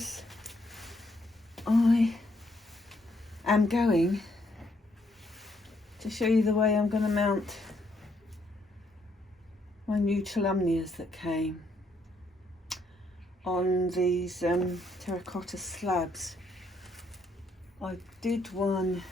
because I am going to show you the way I'm going to mount my new Tolumnias that came on these terracotta slabs. I did one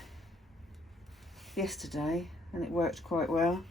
yesterday and it worked quite well,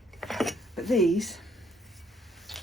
but these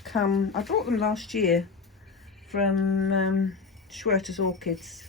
come, I bought them last year from Schwerter's Orchids.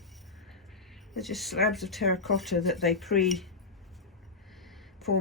They're just slabs of terracotta that they pre-form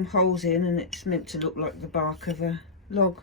holes in, and it's meant to look like the bark of a log.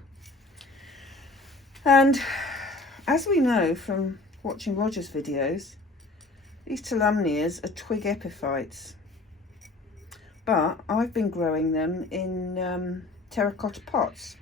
And as we know from watching Roger's videos, these Tolumnias are twig epiphytes, but I've been growing them in terracotta pots.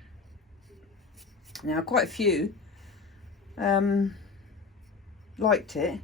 Now quite a few liked it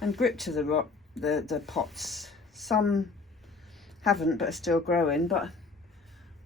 and gripped to the pots. Some haven't but are still growing, but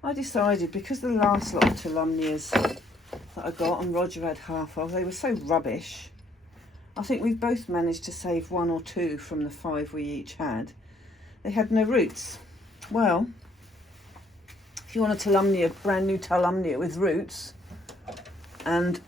I decided, because the last lot of Tolumnias that I got and Roger had half of, they were so rubbish. I think we've both managed to save 1 or 2 from the 5 we each had. They had no roots. Well, if you want a Tolumnia, brand new Tolumnia with roots, and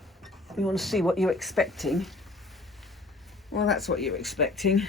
you want to see what you're expecting, well, that's what you're expecting.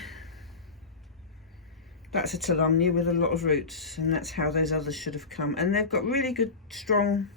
That's a Tolumnia with a lot of roots, and that's how those others should have come. And they've got really good, strong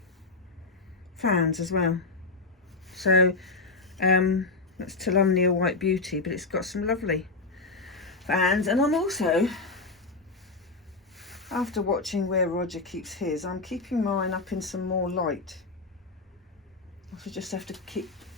fans as well. So that's Tolumnia White Beauty, but it's got some lovely fans. And I'm also, after watching where Roger keeps his, I'm keeping mine up in some more light. I just have to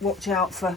watch out for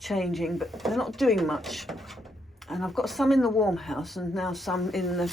changing, but they're not doing much. And I've got some in the warm house and now some in the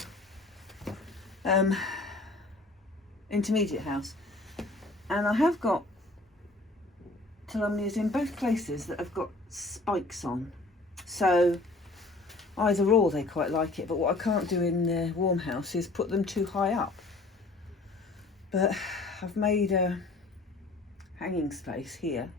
intermediate house. And I have got Tolumnias in both places that have got spikes on. So either or, they quite like it. But what I can't do in the warm house is put them too high up. But I've made a hanging space here.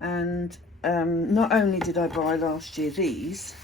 And not only did I buy last year these,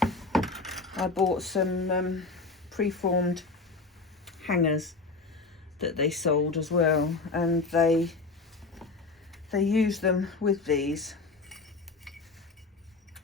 I bought some preformed hangers that they sold as well, and they use them with these.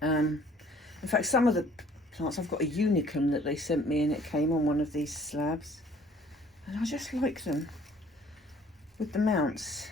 In fact, some of the plants, I've got a unicum that they sent me and it came on one of these slabs, and I just like them with the mounts.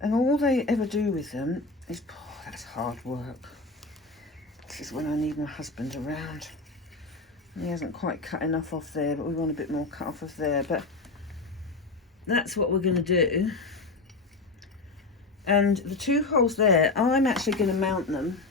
And all they ever do with them is, oh, that's hard work. This is when I need my husband around. And he hasn't quite cut enough off there, but we want a bit more cut off of there. But that's what we're going to do. And the 2 holes there, I'm actually going to mount them.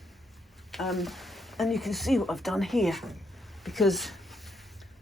And you can see what I've done here, because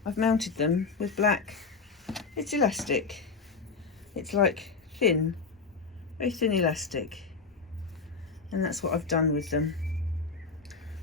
I've mounted them with black. It's elastic. It's like thin, very thin elastic. And that's what I've done with them.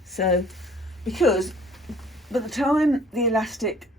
So, because by the time the elastic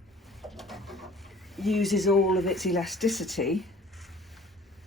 uses all of its elasticity,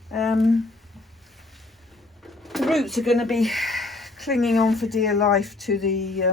the roots are going to be clinging on for dear life to the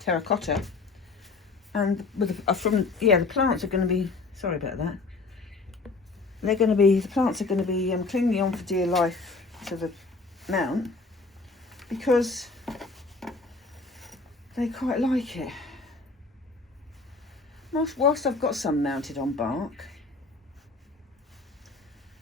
terracotta, and with the plants are going to be, sorry about that, the plants are going to be clinging on for dear life to the mount, because they quite like it. Whilst I've got some mounted on bark,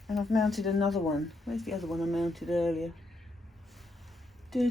and I've mounted another one. Where's the other one I mounted earlier? Where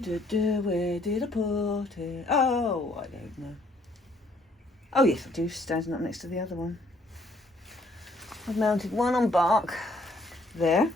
did I put it? Oh, I don't know. Oh yes, I do, standing up next to the other one. I've mounted one on bark there.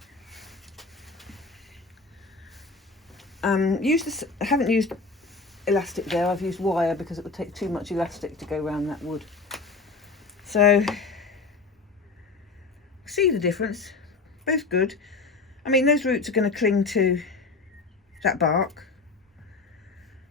I haven't used elastic there. I've used wire because it would take too much elastic to go around that wood. So, see the difference? Both good. I mean, those roots are going to cling to that bark,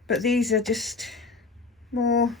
but these are just more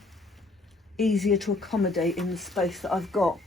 easier to accommodate in the space that I've got,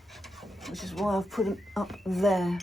which is why I've put them up there.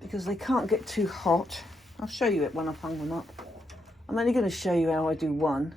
because they can't get too hot. I'll show you it when I've hung them up. I'm only going to show you how I do one,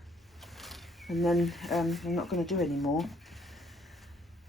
and then I'm not going to do any more.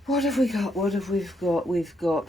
What have we got? What have we got? We've got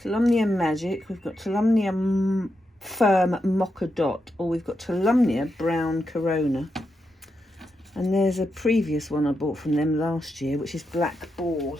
Tolumnia Magic, we've got Tolumnia Firm Mocha Dot, or we've got Tolumnia Brown Corona. And there's a previous one I bought from them last year, which is Black Ball.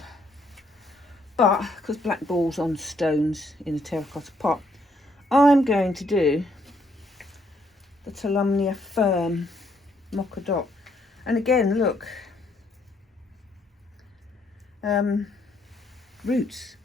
But, because Black Ball's on stones in a terracotta pot, I'm going to do the Tolumnia Firm Mocha Dot. And again, look, roots.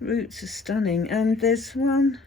Roots are stunning. And there's 1,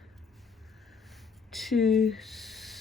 2,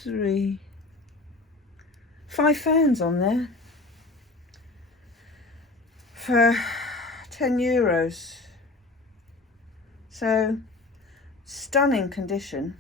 3, 5 fans on there for €10. So stunning condition.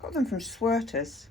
Got them from Schwerters.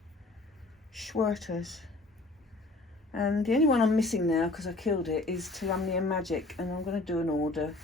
And the only one I'm missing now, because I killed it, is Tolumnia Magic, and I'm going to do an order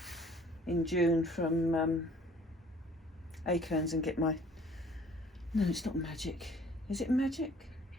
in June from Acorns and get my... No, it's not Magic. Is it Magic?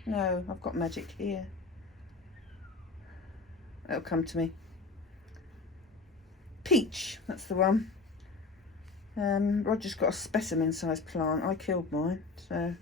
No, I've got Magic here. It'll come to me. Peach, that's the one. Roger's got a specimen sized plant. I killed mine, so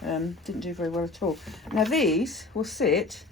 didn't do very well at all. Now these will sit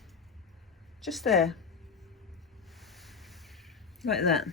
just there, like that.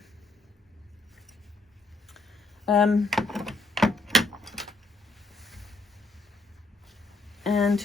And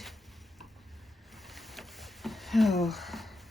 oh,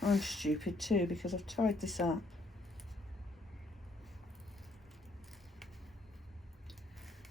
I'm stupid too, because I've tied this up.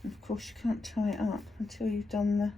And of course you can't tie it up until you've done the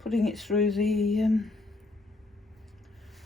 putting it through the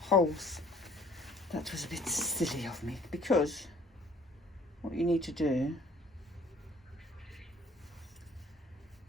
holes. That was a bit silly of me, because what you need to do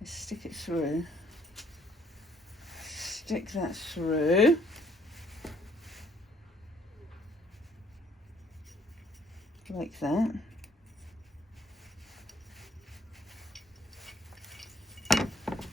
is stick it through, stick that through, like that.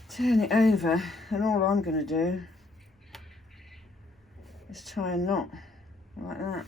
Turn it over, and all I'm going to do is tie a knot like that.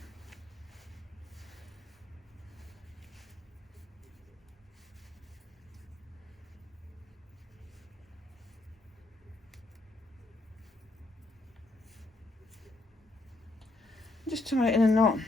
Just tie it in a knot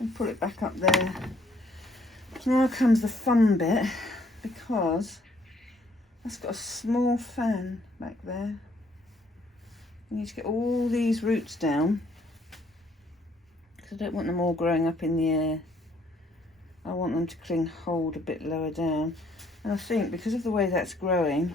and pull it back up there. Now comes the fun bit, because that's got a small fan back there. You need to get all these roots down, because I don't want them all growing up in the air. I want them to hold a bit lower down. And I think because of the way that's growing,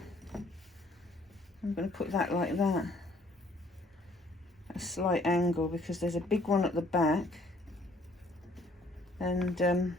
I'm going to put that like that. A slight angle, because there's a big one at the back, and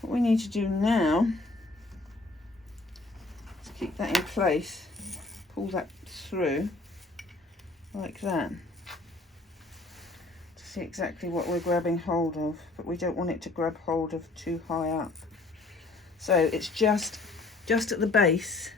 what we need to do now is keep that in place, pull that through like that to see exactly what we're grabbing hold of, but we don't want it to grab hold of too high up. So it's just at the base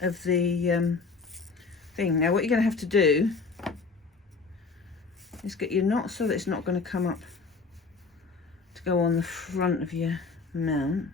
of the thing. Now what you're going to have to do is get your knot so that it's not going to come up to go on the front of your mount,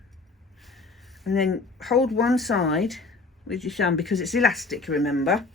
and then hold one side with your thumb, because it's elastic, remember,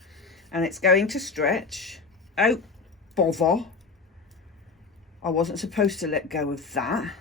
and it's going to stretch. Oh bother, I wasn't supposed to let go of that,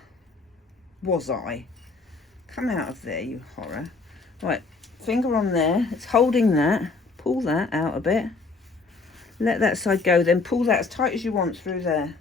was I? Come out of there, you horror. Right, finger on there, it's holding that. Pull that out a bit, let that side go, then pull that as tight as you want through there.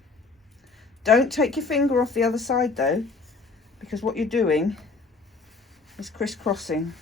Don't take your finger off the other side though, because what you're doing is crisscrossing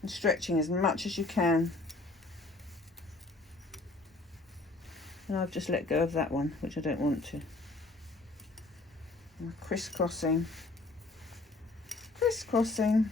and stretching as much as you can. And I've just let go of that one, which I don't want to. I'm crisscrossing, crisscrossing.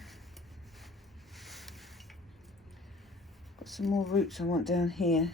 Got some more roots I want down here.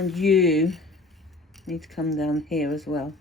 And you need to come down here as well.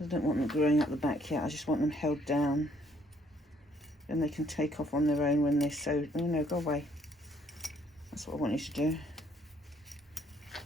I don't want them growing up the back yet, I just want them held down. Then they can take off on their own when they're so... Oh no, go away. That's what I want you to do.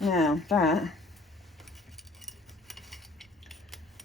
Now, that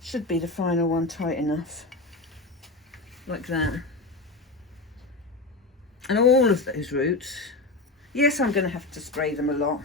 should be the final one tight enough. Like that. And all of those roots, yes, I'm going to have to spray them a lot.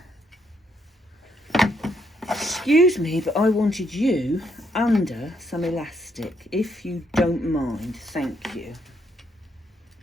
Excuse me, but I wanted you under some elastic, if you don't mind. Thank you.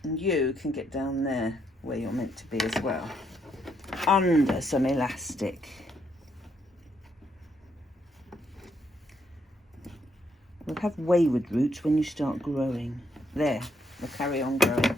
And you can get down there where you're meant to be as well. Under some elastic. We'll have wayward roots when you start growing. There, they'll carry on growing.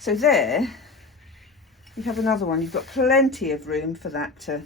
So there, you have another one. You've got plenty of room for that to...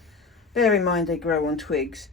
Bear in mind they grow on twigs.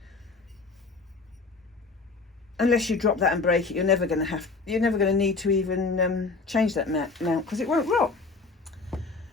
Unless you drop that and break it, you're never going to need to even change that mount because it won't rot.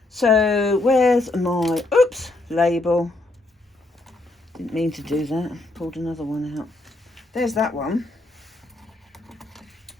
So where's my label? Didn't mean to do that. Pulled another one out. There's that one.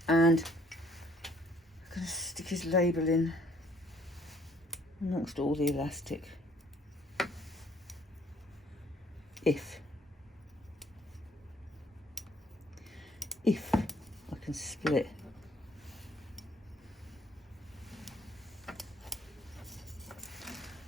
And I'm going to stick his label in amongst all the elastic. If I can split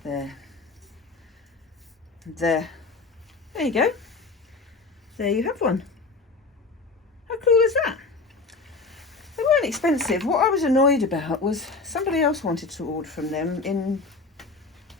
there you go, there you have one. How cool is that? They weren't expensive. What I was annoyed about was somebody else wanted to order from them in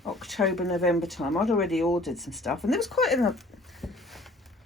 October, November time. I'd already ordered some stuff, and there was quite enough.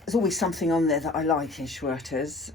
There's always something on there that I like in Schwerters.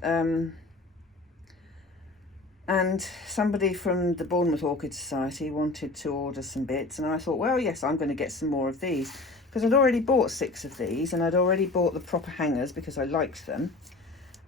And somebody from the Bournemouth Orchid Society wanted to order some bits, and I thought, well, yes, I'm going to get some more of these, because I'd already bought 6 of these, and I'd already bought the proper hangers because I liked them.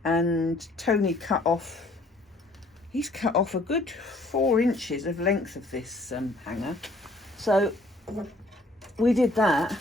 And Tony he's cut off a good 4 inches of length of this hanger. So we did that,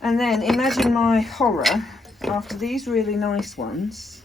and then imagine my horror after these really nice ones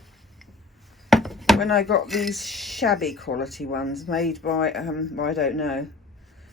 when I got these shabby quality ones made by I don't know,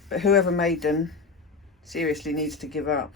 but whoever made them seriously needs to give up,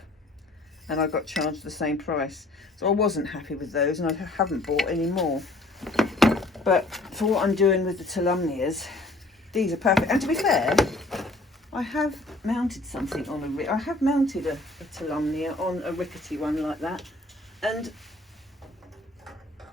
and I got charged the same price. So I wasn't happy with those, and I haven't bought any more. But for what I'm doing with the Tolumnias, these are perfect. And to be fair, I have mounted something on I have mounted a Tolumnia on a rickety one like that, and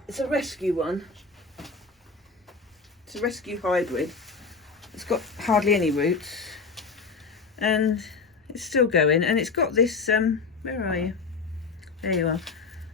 it's a rescue one. It's a rescue hybrid. It's got hardly any roots, and it's still going. And it's got this. Where are you? There you are.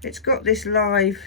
It's got this live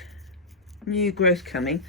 new growth coming.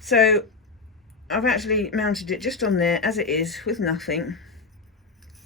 So I've actually mounted it just on there as it is with nothing,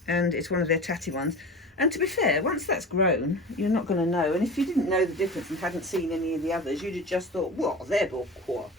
and it's one of their tatty ones. And to be fair, once that's grown, you're not going to know. And if you didn't know the difference and hadn't seen any of the others, you'd have just thought, well, they're poor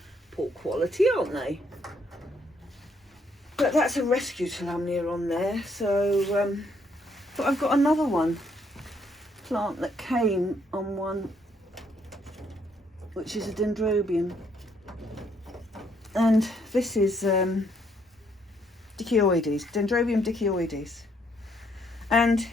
quality, aren't they? But that's a rescue Tolumnia on there. So but I've got another one plant that came on one, which is a dendrobium. And this is dicyoides, Dendrobium dicyoides. And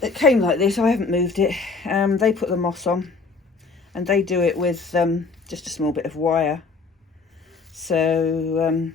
it came like this. I haven't moved it. They put the moss on, and they do it with just a small bit of wire. So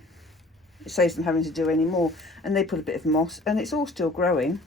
it saves them having to do any more. And they put a bit of moss, and it's all still growing.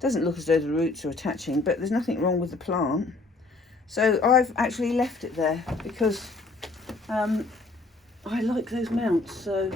Doesn't look as though the roots are attaching, but there's nothing wrong with the plant. So I've actually left it there because I like those mounts, so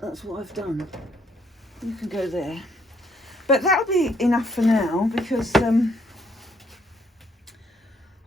that's what I've done. You can go there. But that'll be enough for now, because I'll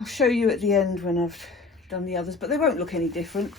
show you at the end when I've done the others, but they won't look any different.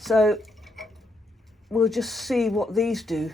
So we'll just see what these do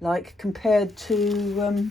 like compared to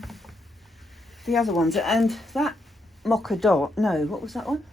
the other ones. And that Mocha Dot, no, what was that one?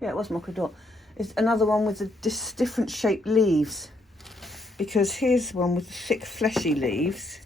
Yeah, it was Mocha Dot. It's another one with the different shaped leaves, because here's one with the thick fleshy leaves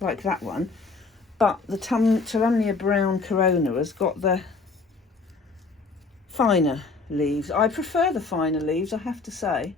like that one, But the Tolumnia brown corona has got the finer leaves. I prefer the finer leaves, I have to say.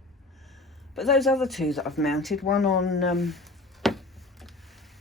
But those other two that I've mounted, one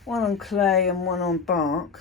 on clay and one on bark,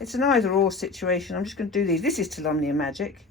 it's an either or situation. I'm just going to do these. This is Tolumnia Magic.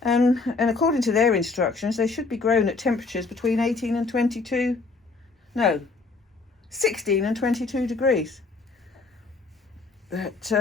And according to their instructions, they should be grown at temperatures between 16 and 22 degrees. But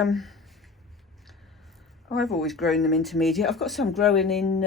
I've always grown them intermediate. I've got some growing in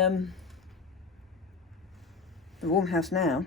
the warm house now.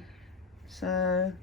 So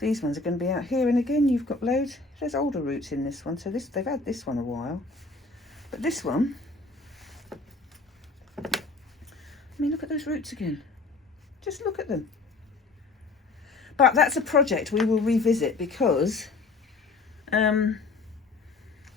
these ones are going to be out here. And again, you've got loads. There's older roots in this one. So they've had this one a while. But this one, I mean, look at those roots again. Just look at them. But that's a project we will revisit, because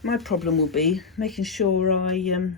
my problem will be making sure I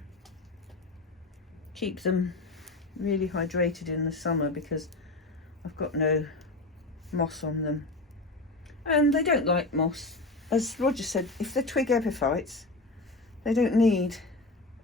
keep them really hydrated in the summer, because I've got no moss on them. And they don't like moss. As Roger said, if they're twig epiphytes, they don't need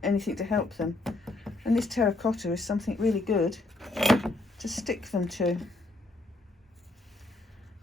anything to help them. And this terracotta is something really good to stick them to.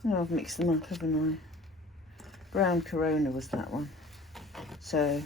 Oh, I've mixed them up, haven't I? Brown corona was that one. So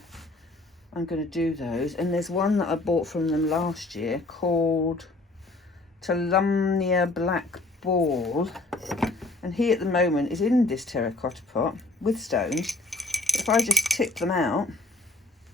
I'm going to do those. And there's one that I bought from them last year called Tolumnia Black Ball. And he at the moment is in this terracotta pot with stones. If I just tip them out,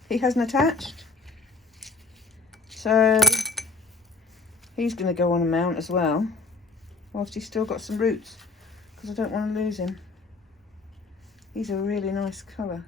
he hasn't attached. So he's going to go on a mount as well, whilst he's still got some roots, because I don't want to lose him. He's a really nice colour.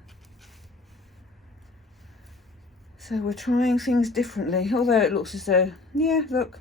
So we're trying things differently, although it looks as though, yeah, look,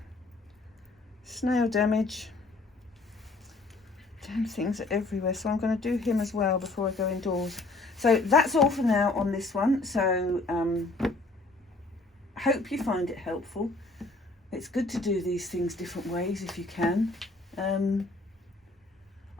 snail damage. Damn things are everywhere. So I'm going to do him as well before I go indoors. So that's all for now on this one. So hope you find it helpful. It's good to do these things different ways if you can. I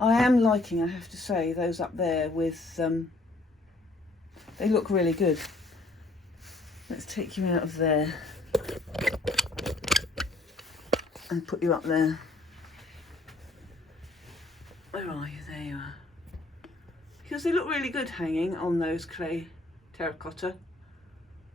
am liking, I have to say, those up there with, they look really good. Let's take you out of there and put you up there. Where are you? There you are. Because they look really good hanging on those clay terracotta,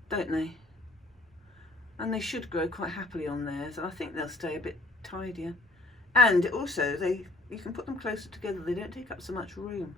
don't they? And they should grow quite happily on theirs. I think they'll stay a bit tidier. And also, you can put them closer together. They don't take up so much room.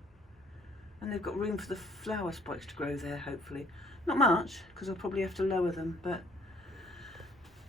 And they've got room for the flower spikes to grow there, hopefully. Not much, because I'll probably have to lower them, but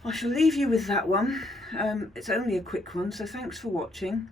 I shall leave you with that one. It's only a quick one, so thanks for watching.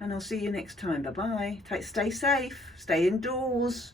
And I'll see you next time. Bye-bye. Stay safe. Stay indoors.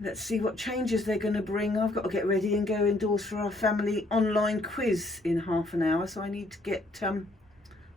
Let's see what changes they're going to bring. I've got to get ready and go indoors for our family online quiz in half an hour. So I need to get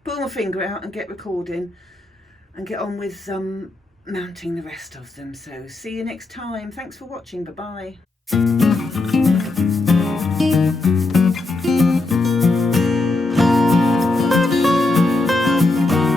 pull my finger out and get recording and get on with mounting the rest of them. So see you next time. Thanks for watching. Bye-bye.